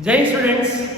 Jai Hind students,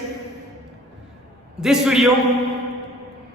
this video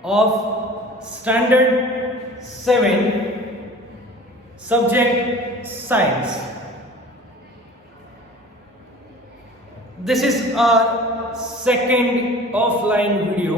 of standard 7 subject science. This is our second offline video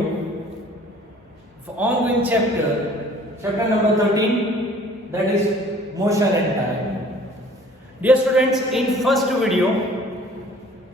of ongoing chapter number 13, that is motion and time. Dear students, in first video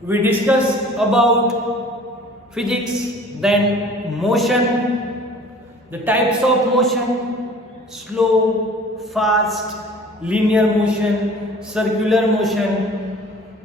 we discussed about physics, then motion, the types of motion, slow, fast, linear motion, circular motion,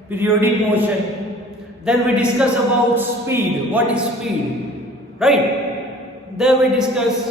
periodic motion. Then we discuss about speed. What is speed? Right? Then we discuss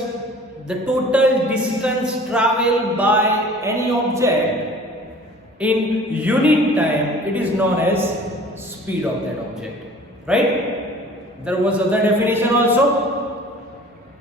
the total distance traveled by any object in unit time. It is known as speed of that object. Right? There was other definition also.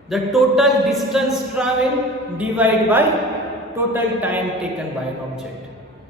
The total distance traveled divided by total time taken by an object.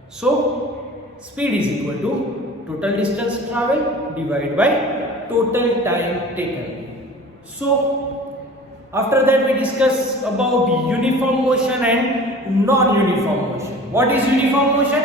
So speed is equal to total distance traveled divided by total time taken. So after that we discuss about uniform motion and non-uniform motion. What is uniform motion?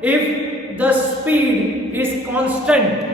If the speed is constant,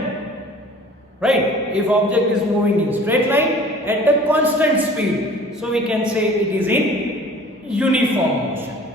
right? If object is moving in straight line at a constant speed, so we can say it is in uniform motion.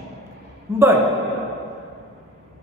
But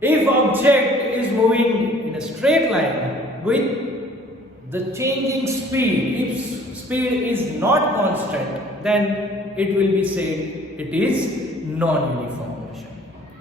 if object is moving in a straight line with the changing speed, if speed is not constant, then it will be said it is non-uniform motion.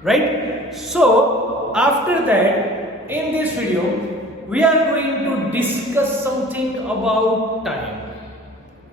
Right? So after that, in this video we are going to discuss something about time.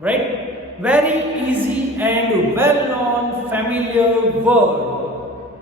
Right? Very easy and well known familiar word.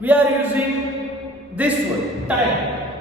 We are using this word, time,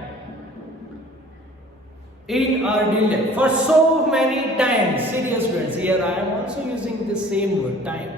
in our daily life for so many times. Serious students, here I am also using the same word, time.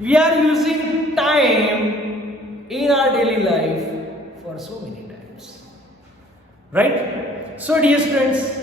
We are using time in our daily life for so many times. Right? So dear students,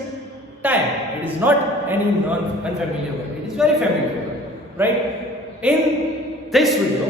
time, it is not any unfamiliar word, it is very familiar word. Right? In this video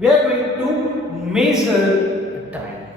we are going to measure time.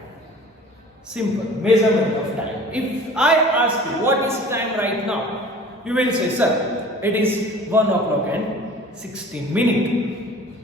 Simple measurement of time. If I ask you what is time right now, you will say, sir, it is 1 o'clock and 16 minutes.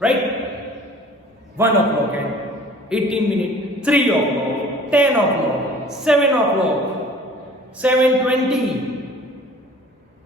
Right? 1 o'clock and 18 minutes, 3 o'clock, 10 o'clock, 7 o'clock, 7:20.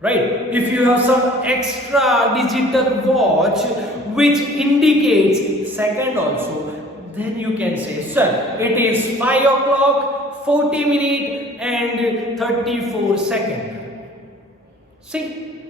Right? If you have some extra digital watch which indicates second also, then you can say, sir, it is 5 o'clock, 40 minutes and 34 seconds. See,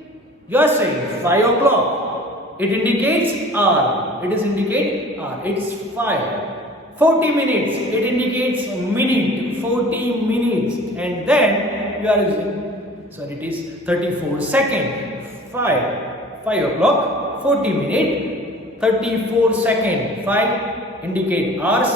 you are saying 5 o'clock. It indicates hour. It is indicate hour. It's 5. 40 minutes. It indicates minute. 40 minutes. And then you are using, sorry, it is 34 seconds. 5 o'clock, 40 minutes, 34 seconds. 5 indicate hours,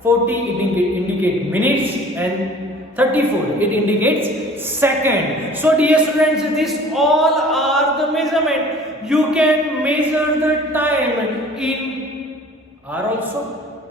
40 it indicate minutes, and 34 it indicates second. So dear students, this all are the measurement. You can measure the time in hour also.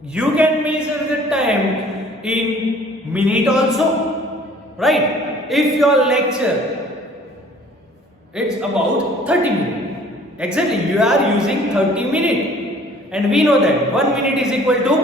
You can measure the time in minute also. Right? If your lecture it's about 30 minutes, exactly you are using 30 minutes. And we know that 1 minute is equal to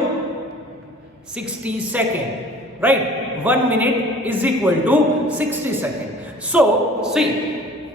60 seconds. Right? 1 minute is equal to 60 seconds. So, see,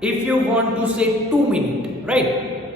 if you want to say 2 minutes, right?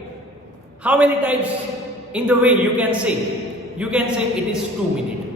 How many times in the way you can say? You can say it is 2 minutes.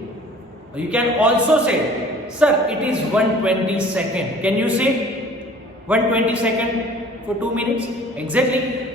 You can also say, sir, it is 120 seconds. Can you say 120 seconds for 2 minutes? Exactly.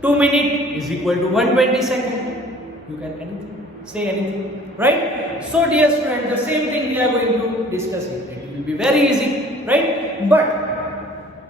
2 minutes is equal to 120 seconds. You can say anything, right? So dear student, the same thing we are going to discuss here. It will be very easy, right? But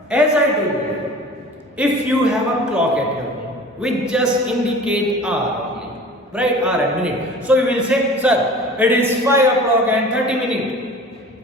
as I told you, if you have a clock at your home which just indicate hour, right? Hour and minute. So you will say, sir, it is 5 o'clock and 30 minutes.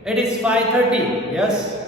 It is 5:30. Yes.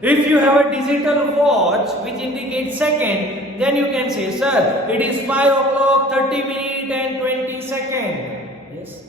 If you have a digital watch which indicates second, then you can say, sir, it is 5 o'clock, 30 minutes and 20 seconds. Yes.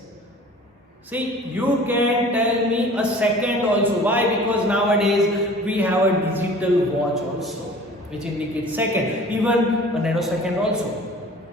See, you can tell me a second also. Why? Because nowadays we have a digital watch also which indicates second, even a nanosecond also.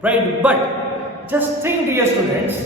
Right? But just think, dear students,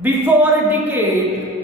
before a decade,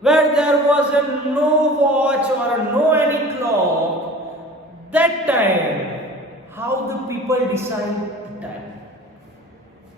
where there was a no watch or a no any clock, that time, how the people decide the time?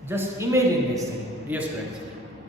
Just imagine this thing, dear students.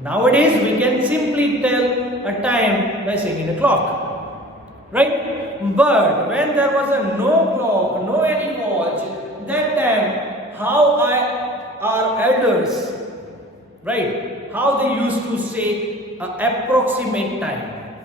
Nowadays, we can simply tell a time by saying a clock, right? But when there was a no clock, no any watch, that time, how our elders, right? How they used to say approximate time.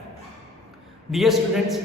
Dear students,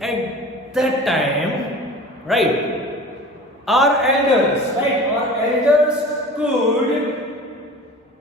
at that time, right, our elders could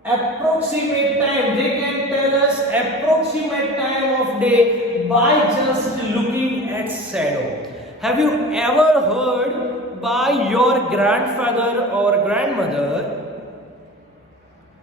approximate time. They can tell us approximate time of day by just looking at shadow. Have you ever heard by your grandfather or grandmother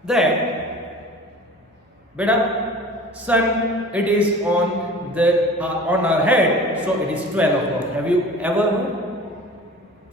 that, beta, sun, it is on our head, so it is 12 o'clock. Have you ever heard?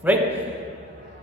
Right?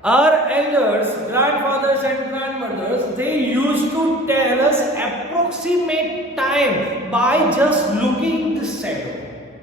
Our elders, grandfathers and grandmothers, they used to tell us approximate time by just looking the shadow.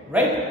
Right?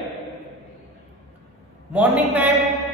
Morning time,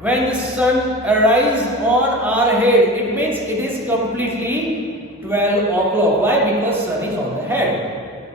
when the sun arises on our head, it means it is completely 12 o'clock. Why? Because sun is on the head.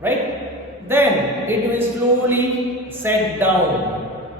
Right? Then it will slowly set down.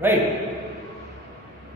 Right?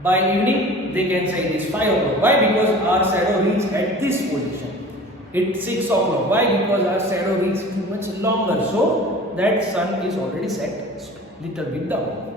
By evening, they can say it is 5 o'clock. Why? Because our shadow reaches at this position. It's 6 o'clock. Why? Because our shadow reaches too much longer. So that sun is already set little bit down.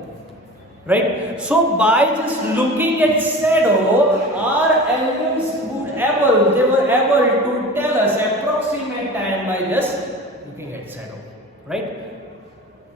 Right? So by just looking at shadow, our elders they were able to tell us approximate time by just looking at shadow. Right?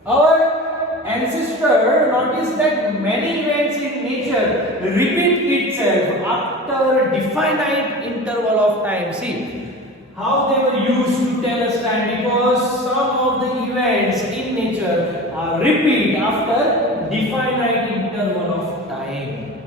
Our ancestor noticed that many events in nature repeat itself after a definite interval of time. See how they were used to tell us time, because some of the events in nature are repeat after definite interval of time.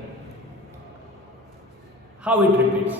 How it repeats?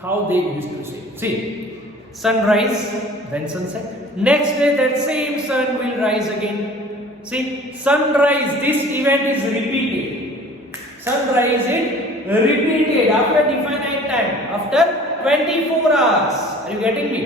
How they used to say. See, sunrise, then sunset. Next day that same sun will rise again. See, sunrise, this event is repeated. Sunrise is repeated after definite time, after 24 hours. Are you getting me?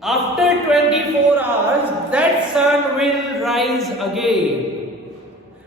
After 24 hours, that sun will rise again.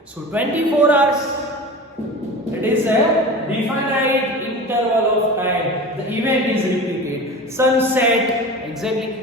So 24 hours, it is a definite interval of time. The event is repeated. Sunset, exactly.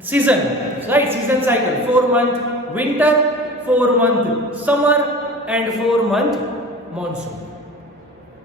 Season, right? Season cycle. 4-month winter, 4-month summer, and 4-month monsoon.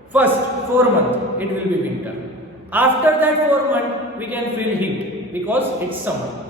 First 4 months it will be winter. After that 4 months we can feel heat because it's summer.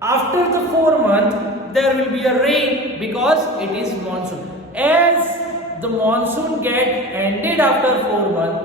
After the 4 months there will be a rain because it is monsoon. As the monsoon get ended after 4 months,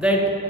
that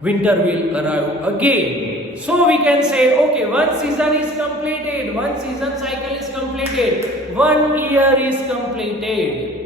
winter will arrive again. So we can say, okay, one season is completed, one season cycle is completed, 1 year is completed.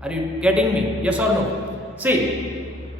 Are you getting me? Yes or no? See,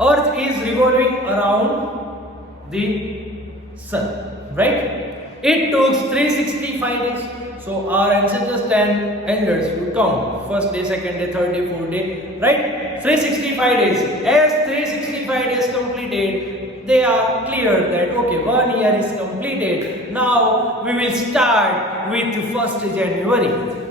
Earth is revolving around the sun, right? It took 365 days. So our ancestors and elders would count first day, second day, third day, fourth day, right? 365 days. As 365 days completed, they are clear that okay, 1 year is completed. Now we will start with 1st January,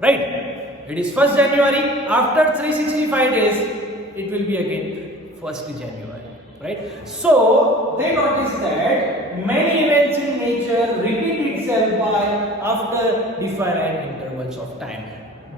right? It is 1st January. After 365 days, it will be again 1st January, right? So they notice that many events in nature repeat itself by after definite intervals of time.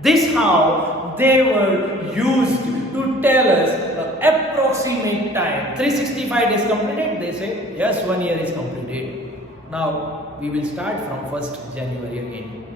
This how they were used to tell us the approximate time. 365 days completed, they say yes, 1 year is completed. Now we will start from 1st January again.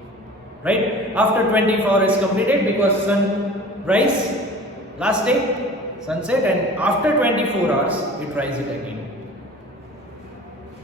Right? After 24 hours is completed, because sunrise, last day, sunset, and after 24 hours it rises again.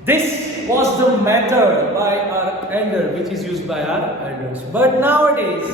This was the method by our elder, which is used by our elders. But nowadays,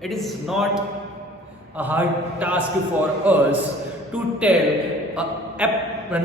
it is not a hard task for us to tell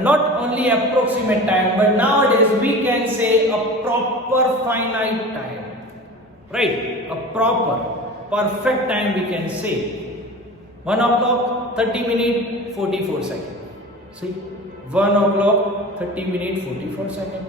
not only approximate time, but nowadays we can say a proper finite time. Right? A proper, perfect time we can say. 1 o'clock, 30 minutes, 44 seconds. See? 1 o'clock, 30 minutes, 44 seconds.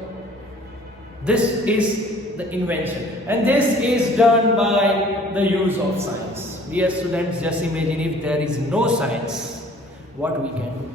This is the invention. And this is done by the use of science. Dear students, just imagine if there is no science, what we can do.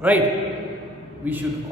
Right? We should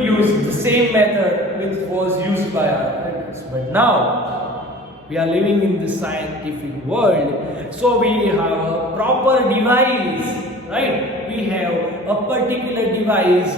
use the same method which was used by our elders. But now we are living in the scientific world, so we have a proper device, right? We have a particular device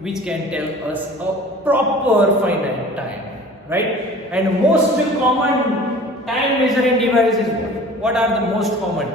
which can tell us a proper finite time, right? And most common time measuring device is what? What are the most common?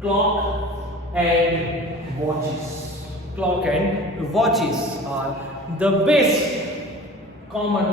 Clock and watches. Clock and watches are the best common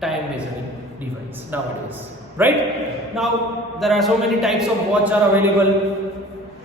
time measuring device nowadays, right? Now there are so many types of watch are available,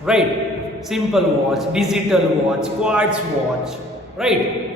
right? Simple watch, digital watch, quartz watch, right?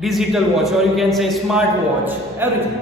Digital watch, or you can say smart watch, everything.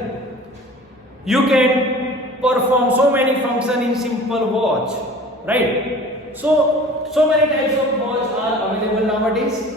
You can perform so many functions in simple watch, right? So many types of watch are available nowadays.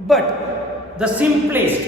But the simplest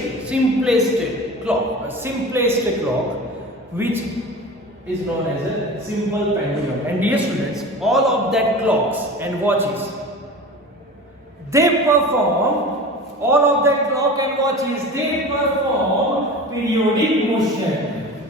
clock, which is known as a simple pendulum. And dear students, all of that clocks and watches, they perform periodic motion.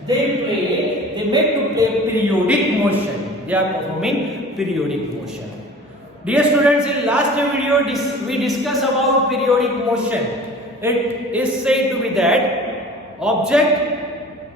They make to play periodic motion. They are performing periodic motion. Dear students, in last video we discussed about periodic motion. It is said to be that object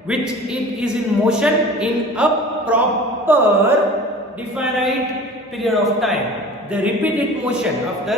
which it is in motion in a proper definite period of time. They repeat its motion after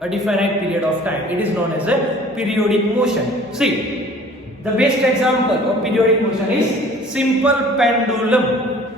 a definite period of time. It is known as a periodic motion. See, the best example of periodic motion is simple pendulum.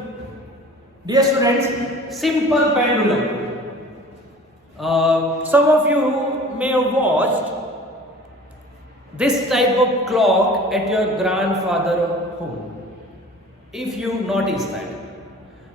Dear students, simple pendulum. Some of you may have watched this type of clock at your grandfather's home. If you notice that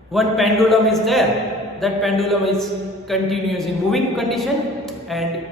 one pendulum is there, that pendulum is continuous in moving condition, and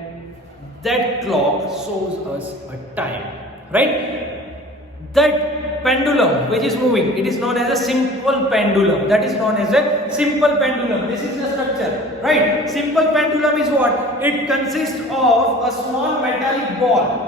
that clock shows us a time, right? That pendulum which is moving, it is known as a simple pendulum. That is known as a simple pendulum. This is the structure, right? Simple pendulum is what? It consists of a small metallic ball.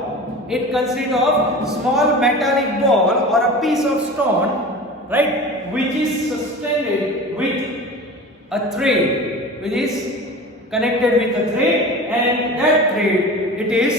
It consists of small metallic ball or a piece of stone, right, which is suspended with a thread, which is connected with a thread, and that thread, it is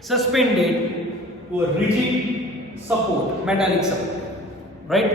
suspended to a rigid support, metallic support, right?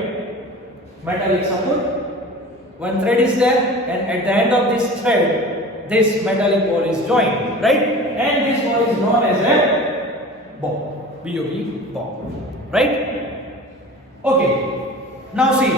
Metallic support. One thread is there, and at the end of this thread, this metallic ball is joined, right? And this ball is known as a ball, B-O-B, ball, right? Okay, now see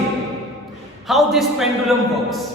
how this pendulum works.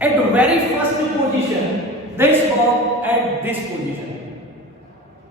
At the very first position, they stop at this position.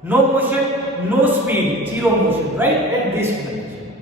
No motion, no speed, zero motion, right? At this position.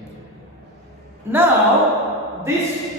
Now, this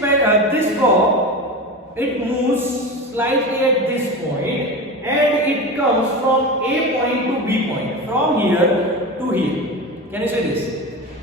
ball, it moves slightly at this point, and it comes from A point to B point, from here to here. Can you see this?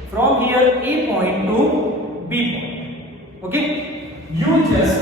From here A point to B point. Okay? You just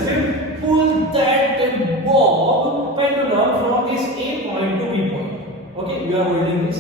pull that ball pendulum from this A point to B point. Okay? You are holding this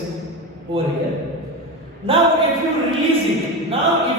over here. Now if you release it, now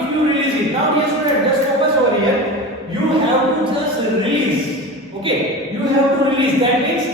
dear student, just focus over here. You have to just release. Okay, you have to release. That means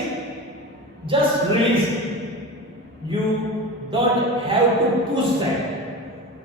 just release. You don't have to push that.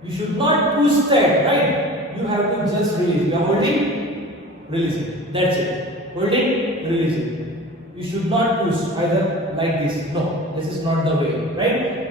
You should not push that, right? You have to just release. You are holding, release it. That's it. Holding, release it. You should not push either like this. No, this is not the way, right?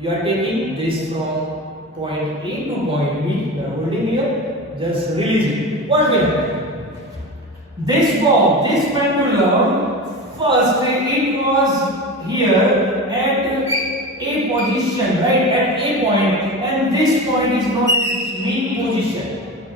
You are taking this from point A to point B. You are holding here. Just release it. What will happen? This bob, this pendulum, first it was here at A position, right? At A point, and this point is known as its mean position.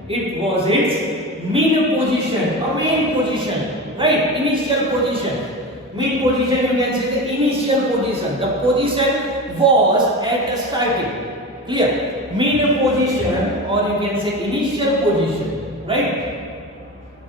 It was its mean position, a main position, right? Initial position. Mean position, you can say the initial position. The position was at the starting. Clear? Mean position, or you can say initial position, right?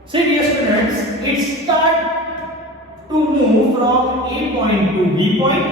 See dear students, it start to move from A point to B point,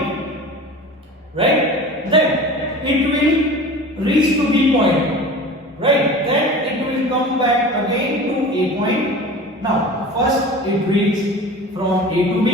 right? Then it will reach to B point, right? Then it will come back again to A point. Now, first it reaches from A to B.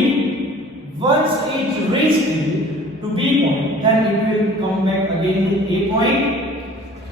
Once it reaches to B point, then it will come back again to A point.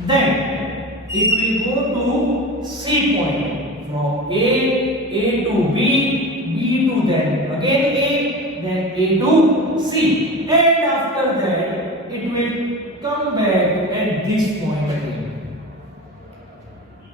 Then it will go to C point. From A to B, B to then again A, then A to C. And after that, it will come back at this point again.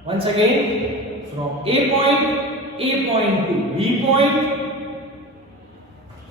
Once again, from A point to B point,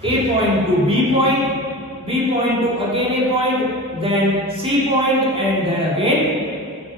A point to B point, B point to again A point, then C point, and then again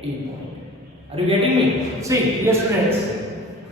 A point. Are you getting me? See, dear students,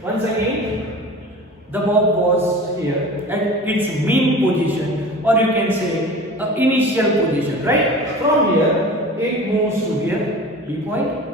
once again, the bob was here at its mean position, or you can say initial position, right? From here, it moves to here, B point.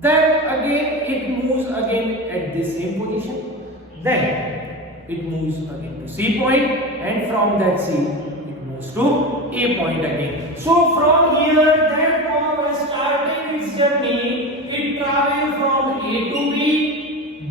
Then again, it moves again at the same position. Then it moves again to C point, and from that C, it moves to A point again. So from here, that bob has started its journey. It travels from A to B.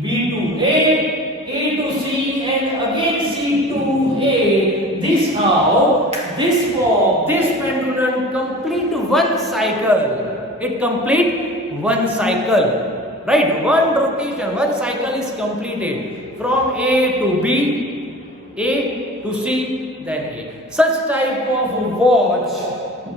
B to A to C, and again C to A. This how this bob, this pendulum complete one cycle. It complete one cycle, right? One rotation, one cycle is completed from A to B, A to C, then A. Such type of watch,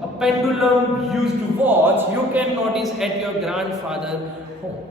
a pendulum used to watch, you can notice at your grandfather's home.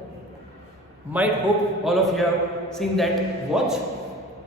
Might hope all of you have seen that watch,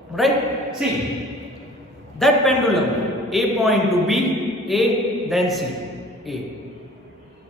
right? See, that pendulum, A point to B, A, then C,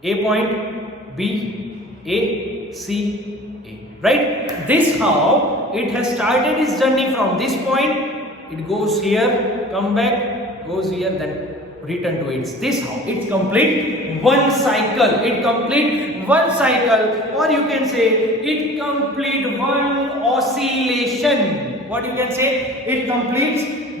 A point, B, A, C, A, right? This how it has started its journey from this point. It goes here, come back, goes here, then return to its. This how it complete one cycle. It complete one cycle, or you can say it complete one oscillation. What you can say? It completes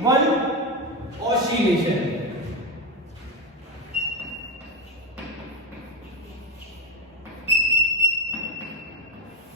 one oscillation.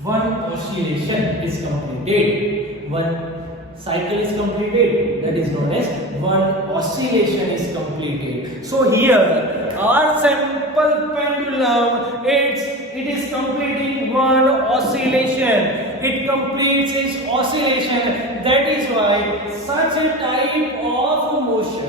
One oscillation is completed. One cycle is completed. That is known as one oscillation is completed. So here our sample pendulum, it is completing one oscillation. It completes its oscillation. That is why such a type of motion,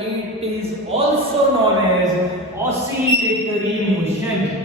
it is also known as oscillatory motion.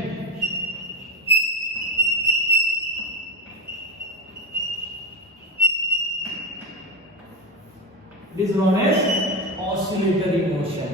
It is known as oscillatory motion,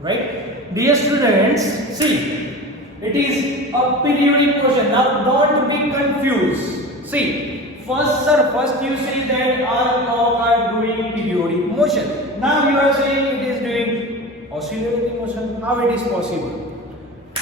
right? Dear students, see, it is a periodic motion. Now don't be confused. See, first you see that our clock are doing periodic motion. Now you are saying it is doing oscillatory motion. How it is possible?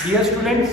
Dear students,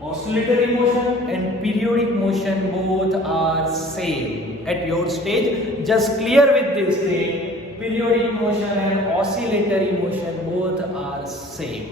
oscillatory motion and periodic motion both are same. At your stage, just clear with this thing. periodic motion and oscillatory motion both are same.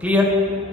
Clear?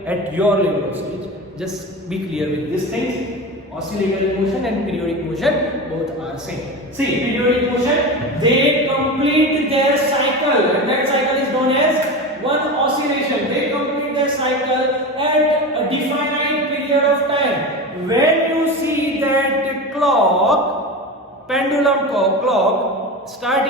At your level of stage, just be clear with these things. Oscillatory motion and periodic motion both are same. See, periodic motion, they complete their cycle, and that cycle is known as one oscillation. They complete their cycle at a definite period of time. When you see that clock, pendulum clock, start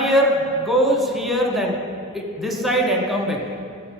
here, goes here, then this side and come back.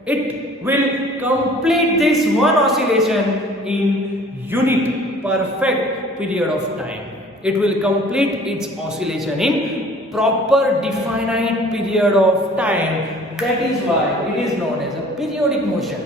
It will complete this one oscillation in unit, perfect period of time. It will complete its oscillation in proper definite period of time. That is why it is known as a periodic motion.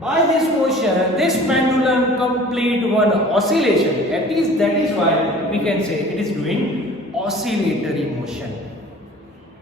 By this motion, this pendulum complete one oscillation. That is why we can say it is doing oscillatory motion.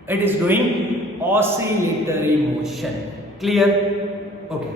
It is doing oscillatory motion. Clear? Okay.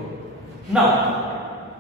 Now,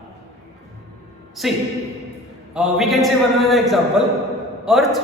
see, we can say one another example. Earth,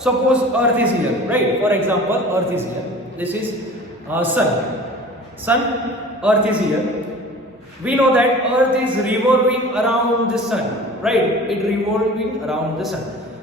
suppose Earth is here, right? For example, Earth is here. This is Sun, Earth is here. We know that Earth is revolving around the Sun, right? It revolving around the Sun.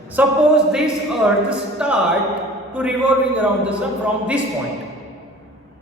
Suppose this Earth start to revolving around the Sun from this point.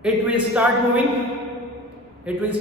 It will start moving. It will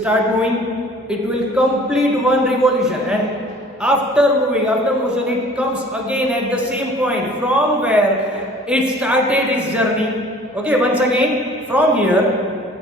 complete one revolution, and after motion, it comes again at the same point from where it started its journey. Okay, once again from here,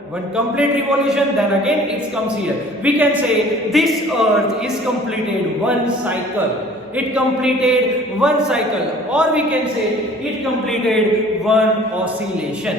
one complete revolution, then again it comes here. We can say this Earth is completed one cycle. It completed one cycle, or we can say it completed one oscillation.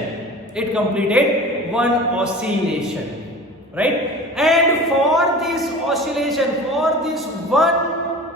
It completed one oscillation. Right? And for this oscillation, for this one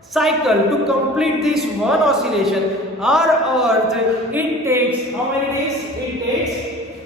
cycle, to complete this one oscillation, our Earth, it takes how many days? It takes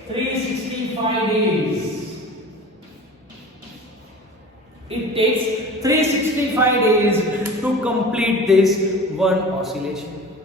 365 days. It takes 365 days to complete this one oscillation.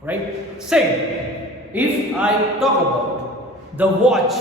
Right? Same, if I talk about the watch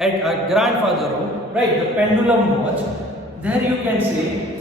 at our grandfather home, right, the pendulum watch, there you can say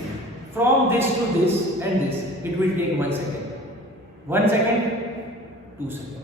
from this to this and this, it will take 1 second. 1 second, 2 seconds.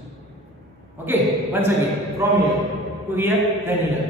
Okay, once again, from here to here, then here.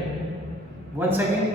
1 second,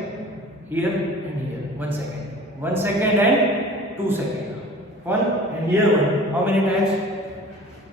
here and here. 1 second. 1 second and 2 seconds. 1 and here 1. How many times?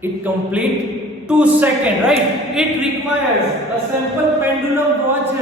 It complete 2 seconds, right? It requires a simple pendulum watch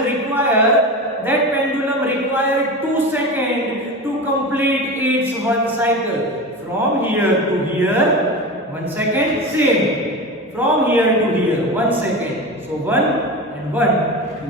that pendulum required 2 seconds to complete its one cycle. From here to here, 1 second, same. From here to here, 1 second. So 1 and 1,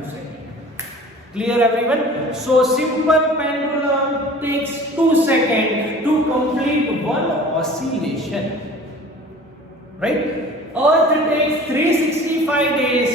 2 seconds. Clear everyone? So simple pendulum takes 2 seconds to complete one oscillation. Right? Earth takes 365 days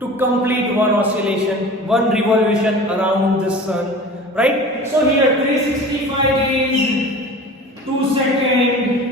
to complete one oscillation, one revolution around the Sun. Right? So here 365 days, 2 seconds.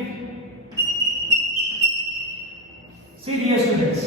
See dear students,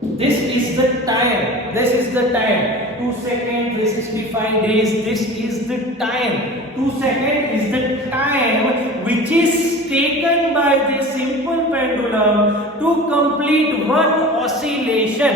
this is the time. 2 seconds, 365 days. This is the time. 2 seconds is the time which is taken by this simple pendulum to complete one oscillation.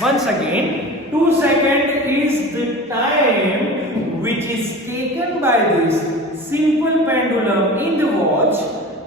Once again, 2 seconds is the time which is taken by this simple pendulum in the watch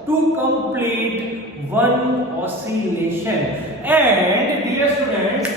to complete one oscillation. And dear students,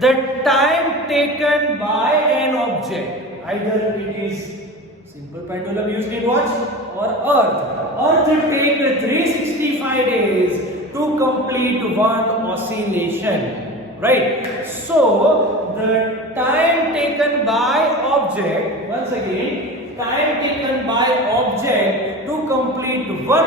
the time taken by an object, either it is simple pendulum used in watch or Earth will take 365 days to complete one oscillation, right? So the time taken by object, once again, time taken by object to complete one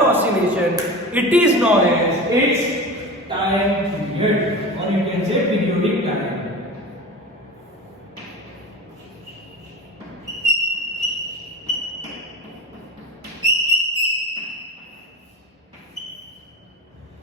oscillation, it is known as its time period, or you can say periodic time.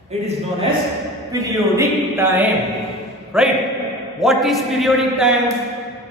It is known as periodic time, right? What is periodic time?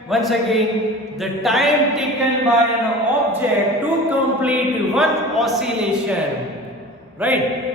Once again, the time taken by an object to complete one oscillation, right?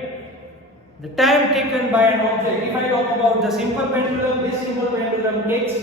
The time taken by an object. If I talk about the simple pendulum, this simple pendulum takes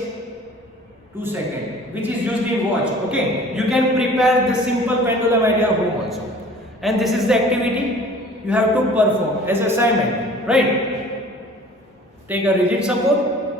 2 seconds, which is used in watch. Okay, you can prepare this simple pendulum at your home also, and this is the activity you have to perform as assignment, right? Take a rigid support,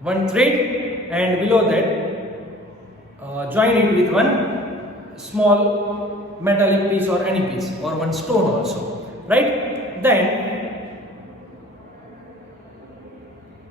one thread, and below that join it with one small metallic piece or any piece, or one stone also, right? Then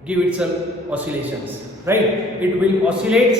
give it some oscillations, right? It will oscillate,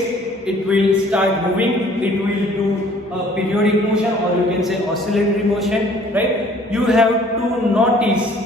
it will start moving, it will do a periodic motion, or you can say oscillatory motion, right? You have to notice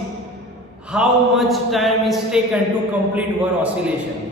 how much time is taken to complete one oscillation.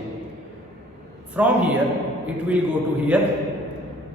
From here, it will go to here,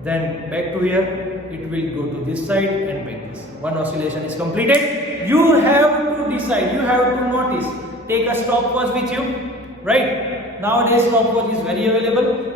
then back to here, it will go to this side and back this. One oscillation is completed. You have to decide, you have to notice, take a stopwatch with you, right? Nowadays stopwatch is very available.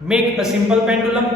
Make a simple pendulum,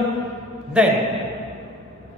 then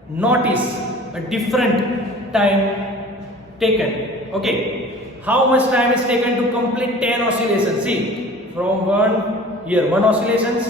notice a different time taken. Okay, how much time is taken to complete 10 oscillations? See, from one oscillations,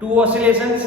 2 oscillations,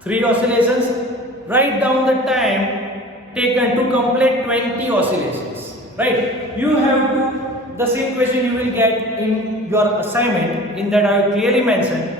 3 oscillations. Write down the time taken to complete 20 oscillations, right? You have to, the same question you will get in your assignment, in that I have clearly mentioned.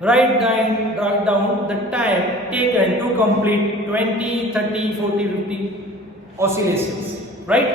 Write down the time taken to complete 20, 30, 40, 50 oscillations, right?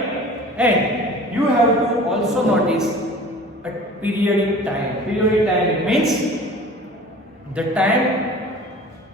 And you have to also notice a periodic time. Periodic time means the time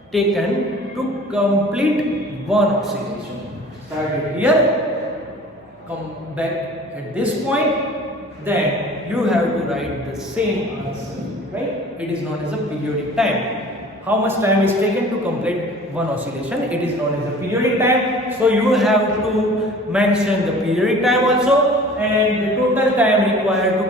taken to complete one oscillation. Started here, come back at this point, then you have to write the same answer, right? It is known as a periodic time. How much time is taken to complete one oscillation? It is known as a periodic time. So you have to mention the periodic time also, and the total time required to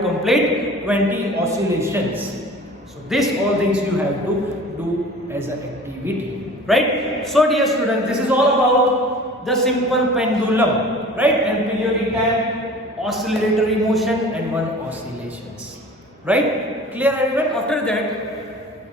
complete 20 oscillations. So this all things you have to do as an activity, right? So dear students, this is all about the simple pendulum, right? And periodic time, oscillatory motion, and one oscillations, right? Clear everyone? After that,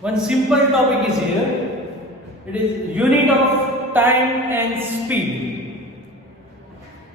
one simple topic is here. It is unit of time and speed.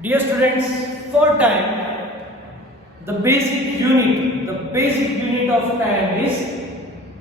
Dear students, for time, the basic unit of time is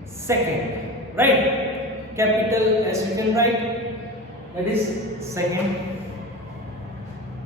second, right? Capital S you can write, that is second.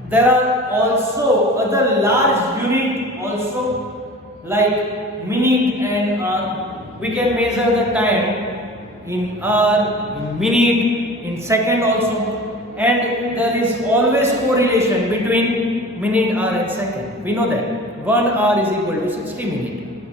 There are also other large unit also, like minute and hour. We can measure the time in hour, in minute, in second also, and there is always correlation between minute, hour and second. We know that 1 hour is equal to 60 minutes,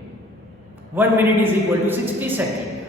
1 minute is equal to 60 seconds,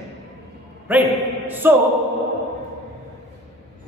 right? So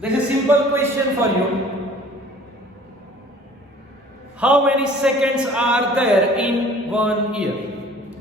there is a simple question for you. How many seconds are there in 1 year?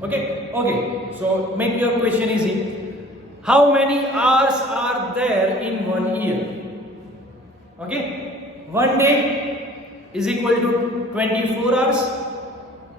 Okay, so make your question easy. How many hours are there in 1 year? Okay, 1 day is equal to 24 hours.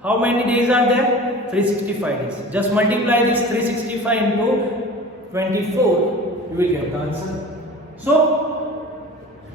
How many days are there? 365 days. Just multiply this 365 into 24, you will get the answer. So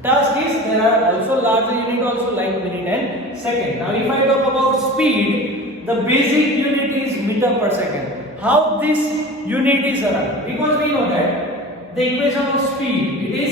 task is, there are also larger unit also, like minute and second. Now if I talk about speed, the basic unit is meter per second. How this unit is arrived? Because we know that the equation of speed, it is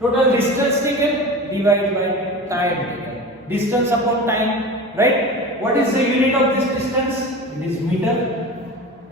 total distance taken divided by time taken. Distance upon time, right? What is the unit of this distance? It is meter.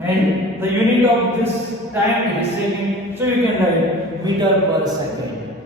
And the unit of this time is second. So you can write meter per second.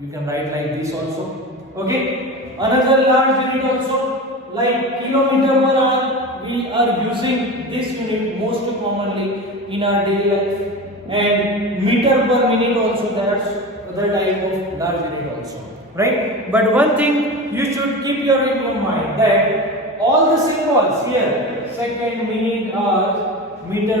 You can write like this also. Okay. Another large unit also, like kilometer per hour. We are using this unit most commonly in our daily life. And meter per minute also, there are other type of large unit also. right? But one thing you should keep in your mind that all the symbols here, second, minute, hour, meter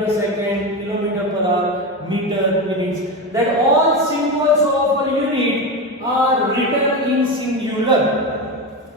per second, kilometer per hour, meter, minutes, that all symbols of a unit are written in singular.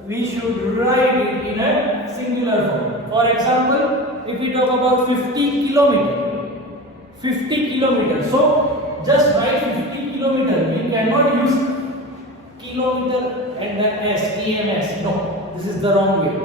We should write it in a singular form. For example, if we talk about 50 kilometer, 50 kilometers. So just write 50 kilometer. We cannot use kilometer and then s, EMS. No, this is the wrong way.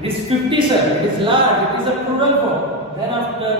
It is 50, sir. It is large. It is a plural form. Then after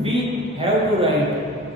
we have to write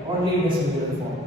only in the singular form.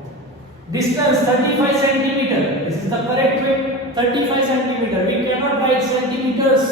Distance 35 centimeter. This is the correct way. 35 centimeter. We cannot write centimeters.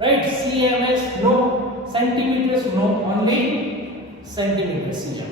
Right? CMS. No. Centimeters. No. Only centimeters. CM.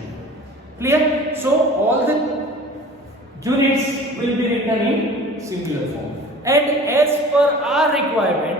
Clear? So all the units will be written in singular form. And as per our requirement,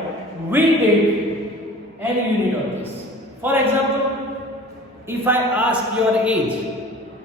we take any unit of this. For example, if I ask your age,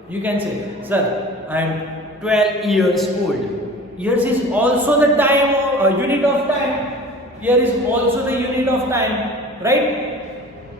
you can say, sir, I am 12 years old. Years is also the time or unit of time. Here is also the unit of time, right?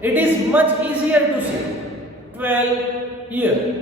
It is much easier to say 12 years.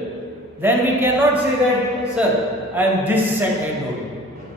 Then we cannot say that, sir, I am this second old.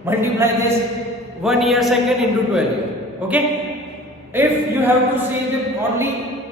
Multiply this 1 year second into 12 years. Okay? If you have to say that only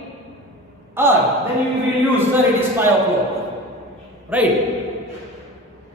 hour, then you will use, sir, it is 5 o'clock. Right?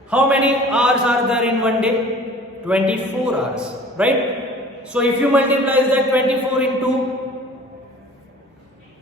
How many hours are there in one day? 24 hours. Right? So if you multiply that 24 into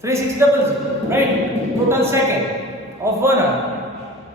3600, right? Total second of 1 hour.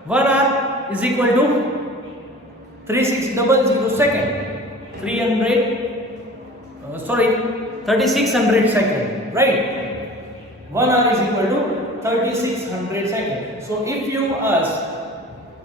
1 hour is equal to 3600 second. 3600 second. Right? 1 hour is equal to 3600 second. So if you ask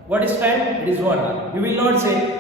what is time, it is 1 hour. You will not say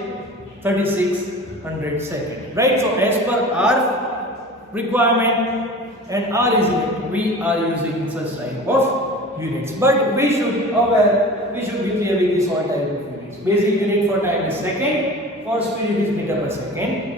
3600 second. Right? So as per our requirement and our is we are using such type of units. But we should be clear with this all type of units. Basic unit for time is second. For speed it is meter per second.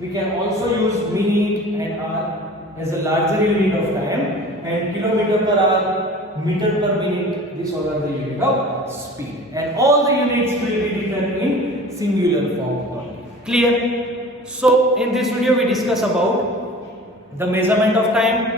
We can also use minute and hour as a larger unit of time, and kilometer per hour, meter per minute. These all are the unit of speed. And all the units will be written in singular form. Clear? So in this video we discuss about the measurement of time,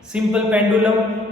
simple pendulum,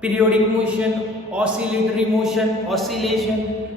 periodic motion, oscillatory motion, oscillation,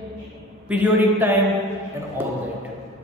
periodic time, and all that.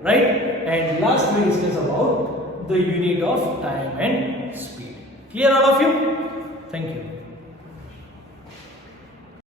Right? And last we discuss about the unit of time and speed. Clear all of you?